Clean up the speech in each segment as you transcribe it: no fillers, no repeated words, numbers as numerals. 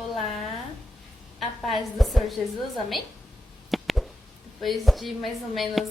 Olá, a paz do Senhor Jesus, amém? Depois de mais ou menos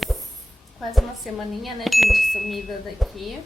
quase uma semaninha, né, gente, sumida daqui.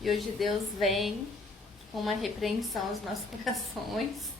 E hoje Deus vem com uma repreensão aos nossos corações.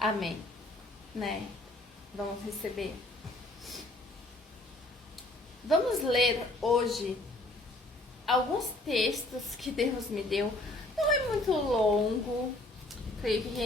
Amém, né? Vamos receber. Vamos ler hoje alguns textos que Deus me deu. Não é muito longo. Creio que quem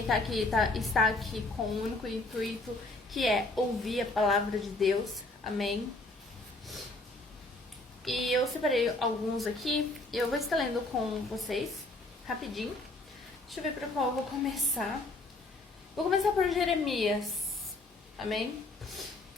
está aqui com o único intuito que é ouvir a palavra de Deus. Amém. E eu separei alguns aqui. Eu vou estar lendo com vocês rapidinho. Deixa eu ver para qual eu vou começar. Vou começar por Jeremias. Amém.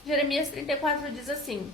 Jeremias 34 diz assim: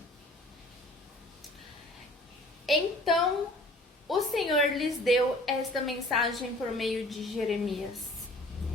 Então o Senhor lhes deu esta mensagem por meio de Jeremias.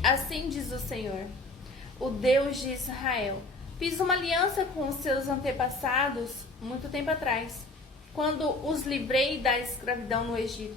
Assim diz o Senhor, o Deus de Israel: Fiz uma aliança com os seus antepassados muito tempo atrás, quando os livrei da escravidão no Egito.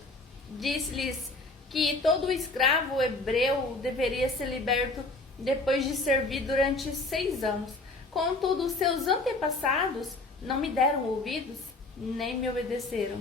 Disse-lhes que todo escravo hebreu deveria ser liberto depois de servir durante 6 anos. Contudo, os seus antepassados não me deram ouvidos, nem me obedeceram.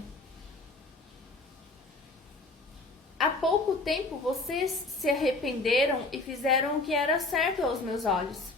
Há pouco tempo vocês se arrependeram e fizeram o que era certo aos meus olhos.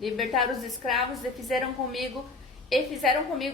Libertaram os escravos e fizeram comigo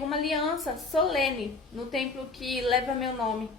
uma aliança solene no templo que leva meu nome.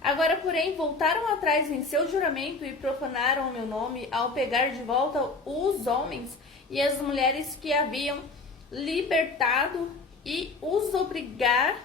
Agora, porém, voltaram atrás em seu juramento e profanaram o meu nome ao pegar de volta os homens e as mulheres que haviam libertado e os obrigar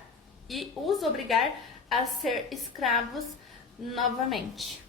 a ser escravos novamente.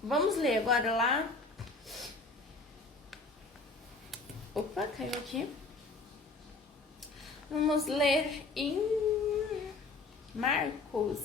Vamos ler agora lá. Opa, caiu aqui. Vamos ler em Marcos.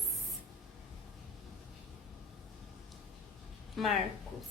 Marcos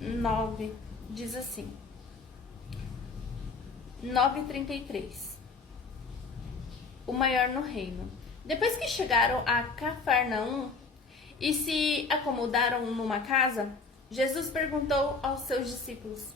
9, diz assim, 9:33. O maior no reino. Depois que chegaram a Cafarnaum e se acomodaram numa casa, Jesus perguntou aos seus discípulos: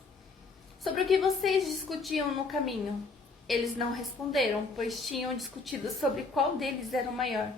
Sobre o que vocês discutiam no caminho? Eles não responderam, pois tinham discutido sobre qual deles era o maior.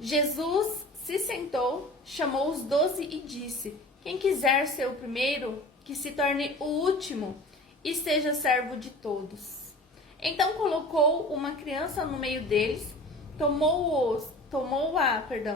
Jesus se sentou, chamou os 12 e disse: Quem quiser ser o primeiro, que se torne o último e seja servo de todos. Então colocou uma criança no meio deles, tomou-a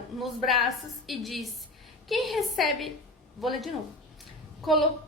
nos braços e disse: Quem recebe... Vou ler de novo.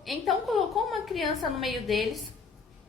Então colocou uma criança no meio deles,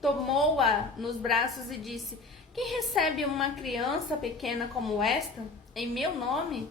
tomou-a nos braços e disse: Quem recebe uma criança pequena como esta, em meu nome,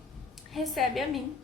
recebe a mim.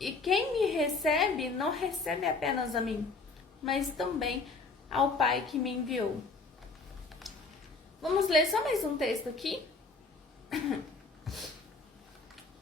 E quem me recebe, não recebe apenas a mim, mas também ao Pai que me enviou. Vamos ler só mais um texto aqui.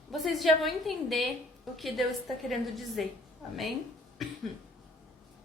Vocês já vão entender o que Deus está querendo dizer. Amém?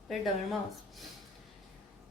Perdão, irmãos.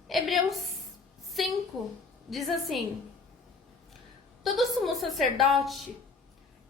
Hebreus 5 diz assim: Todo sumo sacerdote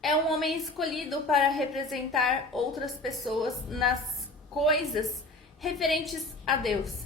é um homem escolhido para representar outras pessoas nas coisas referentes a Deus.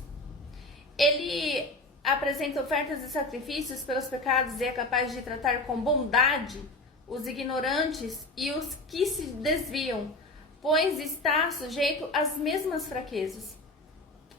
Ele apresenta ofertas e sacrifícios pelos pecados e é capaz de tratar com bondade os ignorantes e os que se desviam, pois está sujeito às mesmas fraquezas.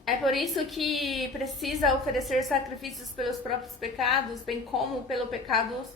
É por isso que precisa oferecer sacrifícios pelos próprios pecados, bem como pelos pecados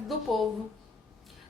do povo.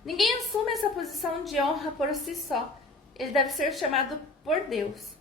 Ninguém assume essa posição de honra por si só. Ele deve ser chamado por Deus,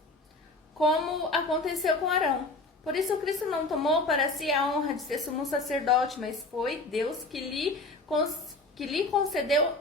como aconteceu com Arão. Por isso Cristo não tomou para si a honra de ser sumo sacerdote, mas foi Deus que lhe concedeu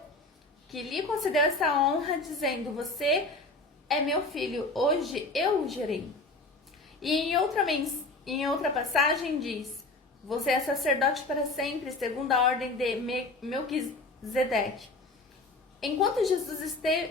essa honra, dizendo: Você é meu filho, hoje eu o gerei. E em outra passagem diz: Você é sacerdote para sempre, segundo a ordem de Melquisedeque. Enquanto Jesus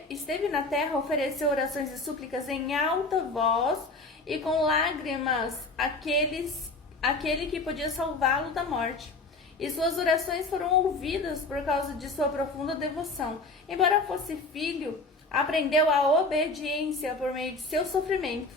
esteve na terra, ofereceu orações e súplicas em alta voz e com lágrimas àquele que podia salvá-lo da morte. E suas orações foram ouvidas por causa de sua profunda devoção. Embora fosse filho, aprendeu a obediência por meio de seu sofrimento.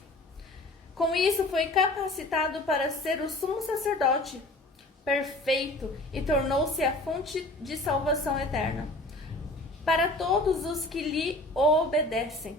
Com isso, foi capacitado para ser o sumo sacerdote perfeito e tornou-se a fonte de salvação eterna para todos os que lhe obedecem.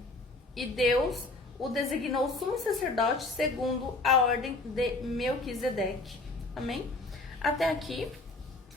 E Deus o designou sumo sacerdote segundo a ordem de Melquisedeque. Amém? Até aqui,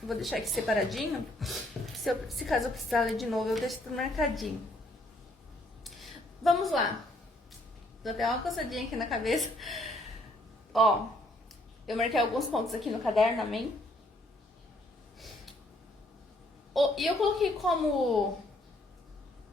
vou deixar aqui separadinho. Se caso eu precisar ler de novo, eu deixo tudo marcadinho. Vamos lá. Deu até uma coçadinha aqui na cabeça. Ó, eu marquei alguns pontos aqui no caderno, amém? E eu coloquei como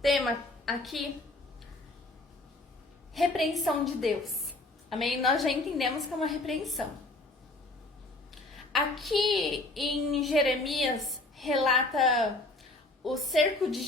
tema aqui repreensão de Deus. Amém? Nós já entendemos que é uma repreensão. Aqui em Jeremias relata o cerco de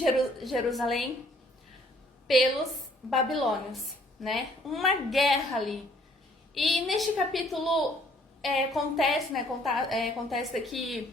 Jerusalém pelos babilônios, né? Uma guerra ali. E neste capítulo acontece que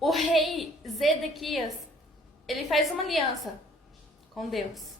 o rei Zedequias, ele faz uma aliança com Deus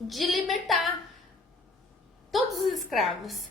de libertar todos os escravos.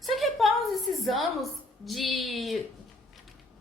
Só que após esses anos de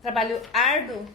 trabalho árduo,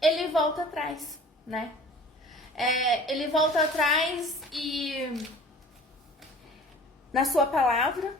ele volta atrás, né? Ele volta atrás e na sua palavra,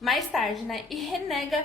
mais tarde, né? E renega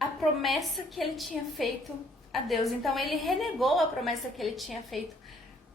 a promessa que ele tinha feito a Deus. Então ele renegou a promessa que ele tinha feito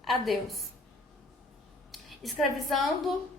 a Deus, escravizando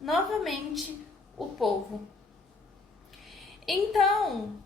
novamente o povo. Então,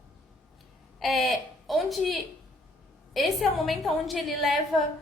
esse é o momento onde ele leva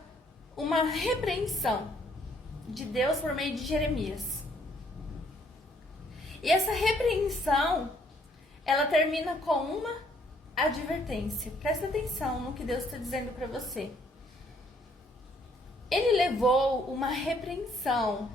uma repreensão de Deus por meio de Jeremias. E essa repreensão, ela termina com uma advertência. Presta atenção no que Deus está dizendo para você. Ele levou uma repreensão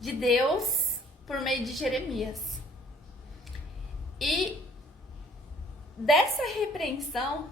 de Deus por meio de Jeremias. E dessa repreensão,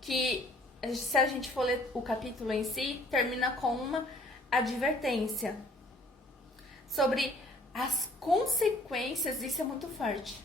que se a gente for ler o capítulo em si, termina com uma advertência sobre as consequências, isso é muito forte,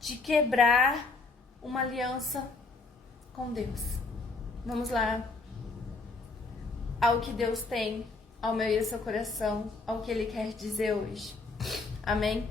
de quebrar uma aliança com Deus. Vamos lá ao que Deus tem ao meu e ao seu coração, ao que Ele quer dizer hoje. Amém?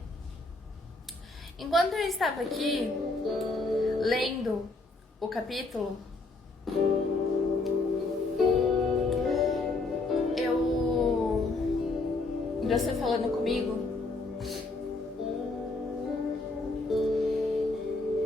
Enquanto eu estava aqui lendo o capítulo, Deus foi falando comigo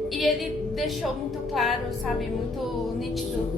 e Ele deixou muito claro, sabe, muito nítido,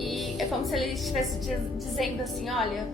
e é como se Ele estivesse dizendo assim: olha,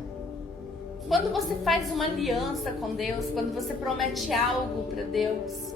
quando você faz uma aliança com Deus, quando você promete algo para Deus,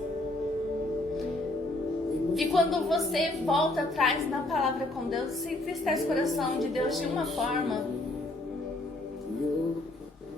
e quando você volta atrás na palavra com Deus, você entristece o coração de Deus de uma forma.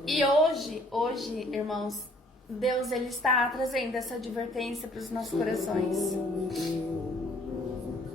E hoje, irmãos, Deus, Ele está trazendo essa advertência para os nossos corações,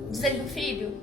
dizendo: filho,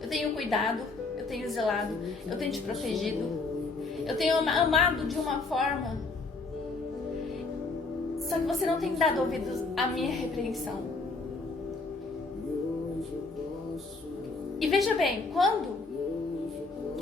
eu tenho cuidado, eu tenho zelado, eu tenho te protegido, eu tenho amado de uma forma, só que você não tem dado ouvidos à minha repreensão. E veja bem, quando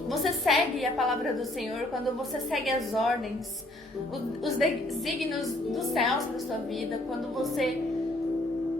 você segue a palavra do Senhor, quando você segue as ordens, os desígnios dos céus para sua vida, quando você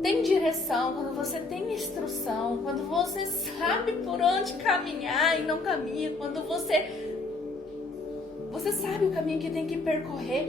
tem direção, quando você tem instrução, quando você sabe por onde caminhar e não caminha, quando você sabe o caminho que tem que percorrer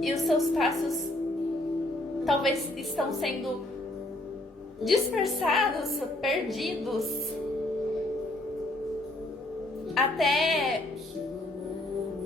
e os seus passos talvez estão sendo dispersados, perdidos,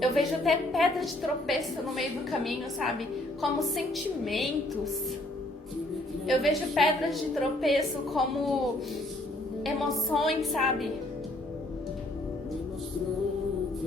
eu vejo até pedra de tropeço no meio do caminho, sabe? Como sentimentos. Eu vejo pedras de tropeço como emoções, sabe?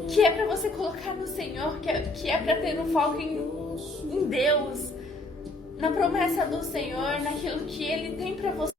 Que é pra você colocar no Senhor, que é pra ter um foco em Deus, na promessa do Senhor, naquilo que Ele tem pra você.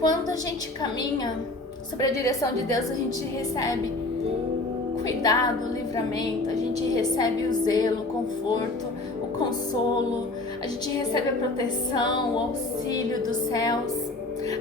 Quando a gente caminha sobre a direção de Deus, a gente recebe cuidado, livramento, a gente recebe o zelo, o conforto, o consolo, a gente recebe a proteção, o auxílio dos céus,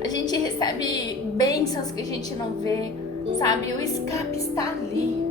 a gente recebe bênçãos que a gente não vê, sabe? O escape está ali.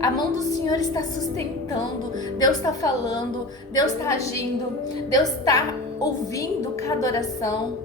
A mão do Senhor está sustentando, Deus está falando, Deus está agindo, Deus está ouvindo cada oração.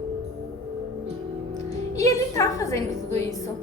E Ele está fazendo tudo isso.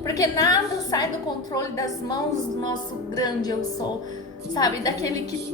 Porque nada sai do controle das mãos do nosso grande eu sou, sabe? Daquele que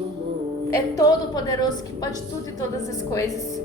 é todo poderoso, que pode tudo e todas as coisas.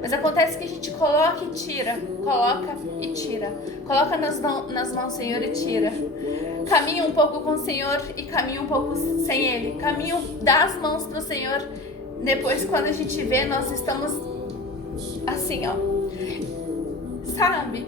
Mas acontece que a gente coloca e tira, coloca e tira. Coloca nas mãos do Senhor e tira. Caminha um pouco com o Senhor e caminha um pouco sem Ele. Caminha das mãos para o Senhor. Depois, quando a gente vê, nós estamos assim, ó. Sabe?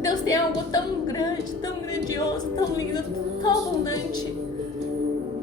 Deus tem algo tão grande, tão grandioso, tão lindo, tão abundante.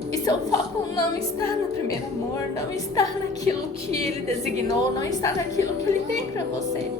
E seu foco não está no primeiro amor, não está naquilo que Ele designou, não está naquilo que Ele tem para você.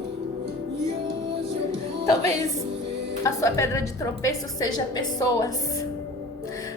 Talvez a sua pedra de tropeço seja pessoas.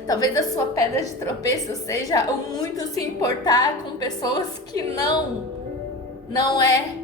Talvez a sua pedra de tropeço seja o muito se importar com pessoas que não é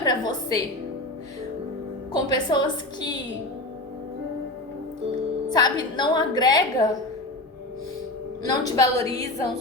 para você. Com pessoas que, sabe, não agrega, não te valorizam.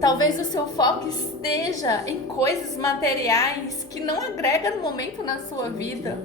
Talvez o seu foco esteja em coisas materiais que não agregam no momento na sua vida.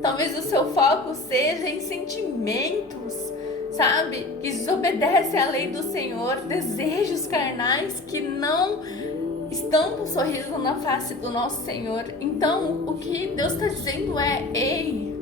Talvez o seu foco seja em sentimentos, sabe, que desobedecem à lei do Senhor, desejos carnais que não estão com um sorriso na face do nosso Senhor. Então, o que Deus está dizendo é: ei,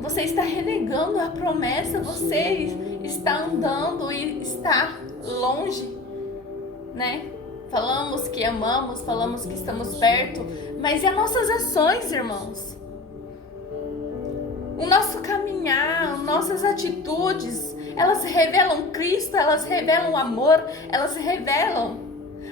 você está renegando a promessa, você está andando e está longe, né? Falamos que amamos, falamos que estamos perto, mas e as nossas ações, irmãos? O nosso caminhar, nossas atitudes, elas revelam Cristo, elas revelam amor, elas revelam.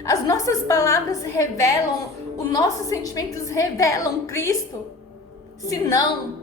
As nossas palavras revelam, os nossos sentimentos revelam Cristo. Se não,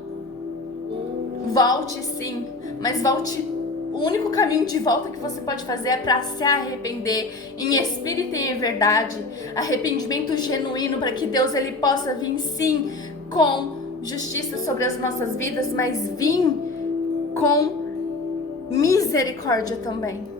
volte sim, mas volte. O único caminho de volta que você pode fazer é para se arrepender em espírito e em verdade. Arrependimento genuíno, para que Deus ele possa vir sim com justiça sobre as nossas vidas, mas vir com misericórdia também.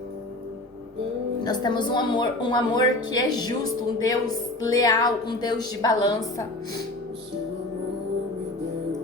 Nós temos um amor que é justo, um Deus leal, um Deus de balança.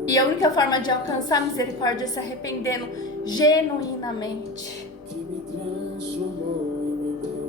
E a única forma de alcançar misericórdia é se arrependendo genuinamente.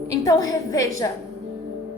Então reveja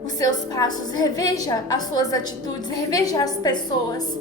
os seus passos, reveja as suas atitudes, reveja as pessoas.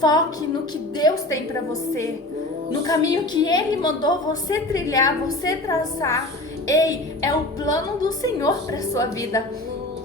Foque no que Deus tem para você, no caminho que Ele mandou você trilhar, você traçar. Ei, é o plano do Senhor para sua vida,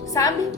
sabe?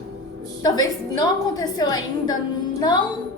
Talvez não aconteceu ainda, não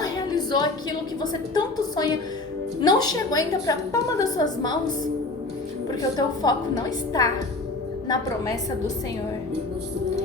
realizou aquilo que você tanto sonha, não chegou ainda para a palma das suas mãos, porque o teu foco não está na promessa do Senhor.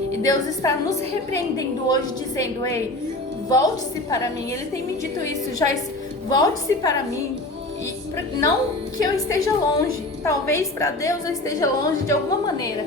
E Deus está nos repreendendo hoje, dizendo: ei, volte-se para mim. Ele tem me dito isso: Joyce, volte-se para mim. E não que eu esteja longe, talvez para Deus eu esteja longe de alguma maneira,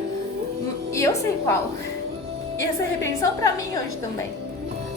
e eu sei qual. E essa repreensão para mim hoje também.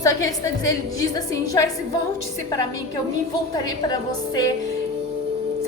Só que ele diz assim: Joyce, volte-se para mim, que eu me voltarei para você,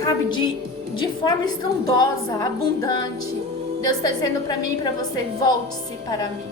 sabe, de forma estrondosa, abundante. Deus está dizendo para mim e para você: volte-se para mim,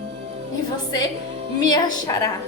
e você me achará.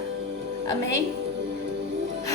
Amém?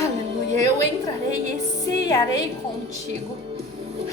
Aleluia. Eu entrarei e cearei contigo.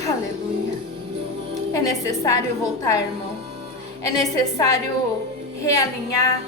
Aleluia. É necessário voltar, irmão. É necessário realinhar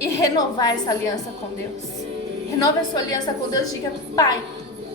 e renovar essa aliança com Deus. Renove a sua aliança com Deus. Diga: Pai,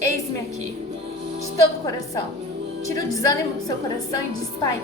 eis-me aqui, de todo o coração. Tira o desânimo do seu coração e diz: Pai,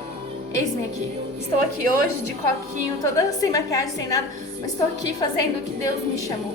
eis-me aqui. Estou aqui hoje de coquinho, toda sem maquiagem, sem nada, mas estou aqui fazendo o que Deus me chamou.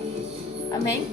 Amém?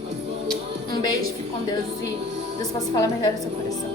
Um beijo, fique com Deus e Deus possa falar melhor no seu coração.